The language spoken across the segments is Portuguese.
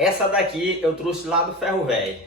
Essa daqui eu trouxe lá do Ferro Velho.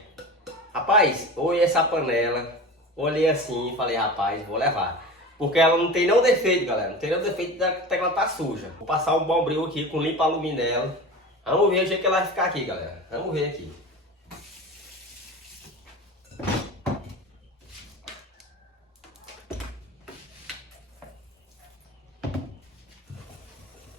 Rapaz, olhei essa panela, olhei assim e falei, rapaz, vou levar. Porque ela não tem nenhum defeito, galera. Não tem nenhum defeito da que ela tá suja. Vou passar um bombril aqui com limpa alumínio nela. Vamos ver o jeito que ela vai ficar aqui, galera. Vamos ver aqui.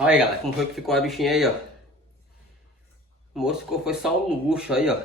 Olha aí, galera, como foi que ficou a bichinha aí, ó. O moço ficou, foi só um luxo aí, ó.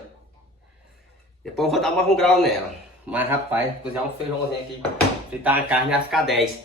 Depois eu vou dar mais um grau nela. Mas, rapaz, cozinhar um feijãozinho aqui, fritar a carne, vai ficar 10.